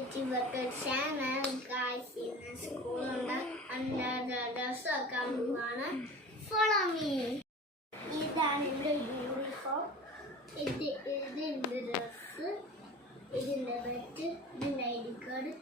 ഇവർക്ക് channel guys ഇന്ന് സ്കൂളുണ്ട് അല്ലാതെ ഡ്രസ്സൊക്കെ ആണ് ഫോളോ മീ. ഇതാണ് ഇവിടെ യൂണിഫോം, ഇതിൻ്റെ ഡ്രസ്സ്, ഇതിൻ്റെ ബെറ്റ്, ഇതിൻ്റെ ID കാർഡ്,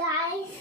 ഗൈസ്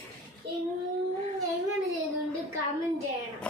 എങ്ങനെ ചെയ്തുകൊണ്ട് കമൻറ്റ് ചെയ്യണം.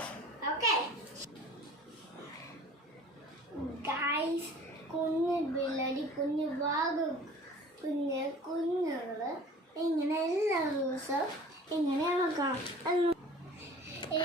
ഓക്കെ ഗൈസ്, കുഞ്ഞ് ബില്ലടി, കുഞ്ഞ് വാഗ്, കുഞ്ഞുങ്ങൾ ഇങ്ങനെ എല്ലാ ദിവസവും ഇങ്ങനെയാണ് കാണാം.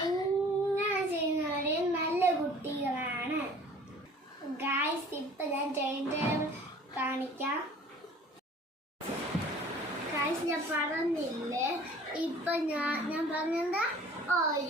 എങ്ങനെ ചെയ്യുന്നവരെ നല്ല കുട്ടികളാണ്. ഗൈസ് ഇപ്പം ഞാൻ ടൈം കാണിക്കാം. ഗൈസ് ഞാൻ പറഞ്ഞില്ലേ, ഇപ്പം ഞാൻ പറഞ്ഞെന്താ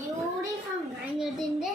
യൂണിഫോം കഴിഞ്ഞതിൻ്റെ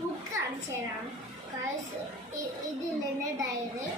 ബുക്ക് കാണിച്ചു തരാം. ഗൈസ് ഇതിൻ്റെ ഡയറി,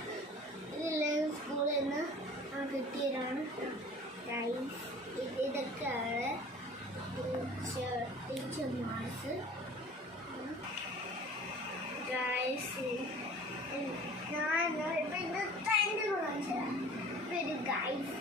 ഇതിലെ സ്കൂളിൽ നിന്ന് കിട്ടിയതാണ്. ഗൈസ് ഇതൊക്കെയാണ് ടീച്ചർമാർസ്. ഗൈസ് ഞാൻ ഇപ്പം ഇത് ടൈം കാണിച്ചു തരാം. ഒരു ഗൈസ്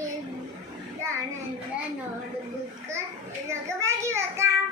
ഇതാണ് എൻ്റെ നോട്ട് ബുക്ക്. ഇതൊക്കെ ബാക്കി വെക്കാം.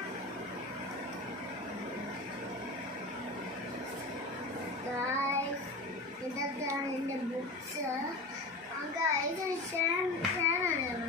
ഇതൊക്കെയാണ് എൻ്റെ ബുക്സ്.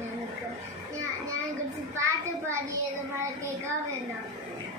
ഞങ്ങൾക്ക് ഞാൻ കുറച്ച് പാട്ട് പാടിയത് മഴ കേൾക്കാറുണ്ടോ,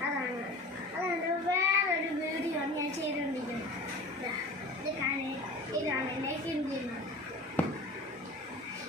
അതാണ് വേറൊരു വീഡിയോ ഞാൻ ചെയ്തുകൊണ്ടിരിക്കുന്നത്. ഇതാണ് എൻ്റെ ഹിന്ദി.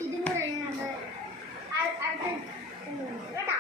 ഇതും കൂടെ ഞങ്ങൾ അടുത്ത കേട്ടോ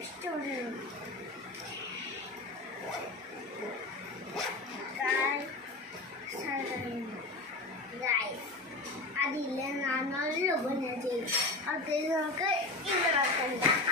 ഇഷ്ടമുള്ള അതില്ല നല്ല ഞാൻ ചെയ്യും. അടുത്ത നമുക്ക് ഇവിടെ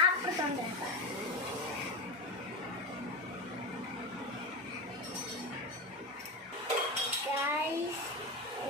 അപ്പുറത്തുണ്ട്.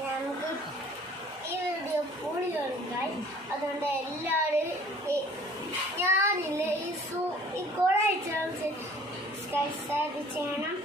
നമുക്ക് ഈ വീഡിയോ പൊളിയുണ്ടായി. അതുകൊണ്ട് എല്ലാവരും ഞാനില്ലേ ഈ കോളേജ് സബ്സ്ക്രൈബ് ചെയ്യണം,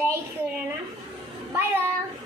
ലൈക്ക് ഇടണം. Bye bye.